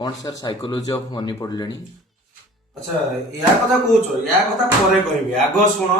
कौन sir psychology of money पढ़ले? अच्छा या कथा कहूच या कथा पर कहबी आग शुण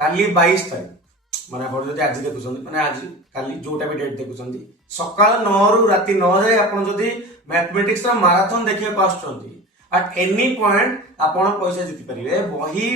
काली 22 तारीख माने आप जदि आज देखुछन माने आज काली जोटा भी डेट देखुछन सकाळ 9 रु राति 9 जाए आपण जदि मैथमेटिक्स रा मैराथन देखिए पाछुछंती एट एनी पॉइंट आपण पैसा जीति परिबे बही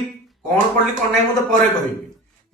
कोन पढली कोन नै मते परे कहबी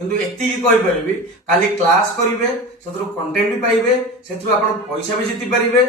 किंतु एति की कहि परिबी काली क्लास करिवे सेतरु कंटेंट भी पाइबे सेतरु आपण पैसा भी जीति परिबे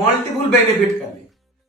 मल्टीपल बेनिफिट काली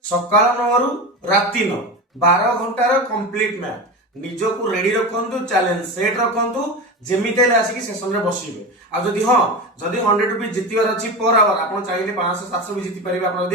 सकाळ 9 रु राति 9 12 घंटार कंप्लीट मैथ निज को रेडी रखु चैलेंज सेट रखु जमी आसिक सेसन में बसवे आ जदि हाँ जदि 100 रुपीज जीतबार अच्छी पर आवर आप चाहिए 500 700 भी जीति पारे आप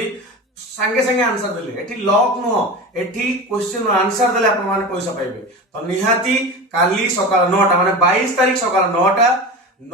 सांगे सांगे आंसर देले एठी लॉक नुह एठी क्वेश्चन आंसर देले आप माने पैसा पाइबे तो निहाती काली सकाळ 9टा माने 22 तारीख सकाळ 9टा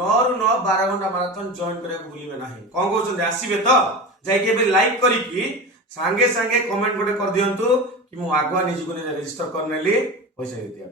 9 रु 9 12 घंटा मैराथन जॉइन करके भूलिबे नाही कोन कहउछन आसीबे तो जाई के बे लाइक करी की सांगे सांगे कमेंट गोटे कर दियंतु कि मु आगुआ निज को रजिस्टर करनेली पैसा जीतिया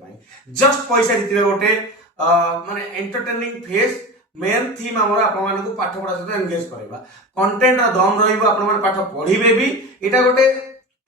जस्ट पैसा जीतिबे गोटे माने एंटरटेनिंग फेज मेन थीम हमर आपन माने को पाठ पढा सहित एंगेज करबा कंटेंट रा दम रहइबो आपन माने पाठ पढिबे भी एटा गोटे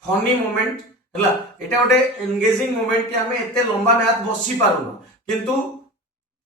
फनी मोमेंट हला एटा गोटे एंगेजिंग मोमेंट कि हमें एते लंबा मैथ बसी पारुनो किंतु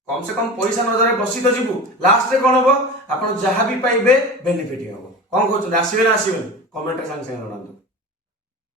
कम से कम पैसा नजर बसी तो जीवु लास्ट रे कोन होबो आपन जहां भी पाइबे बेनिफिट होबो कोन कहउछ आसीबे ना आसीबे कमेंट रे संग संग जणांतु।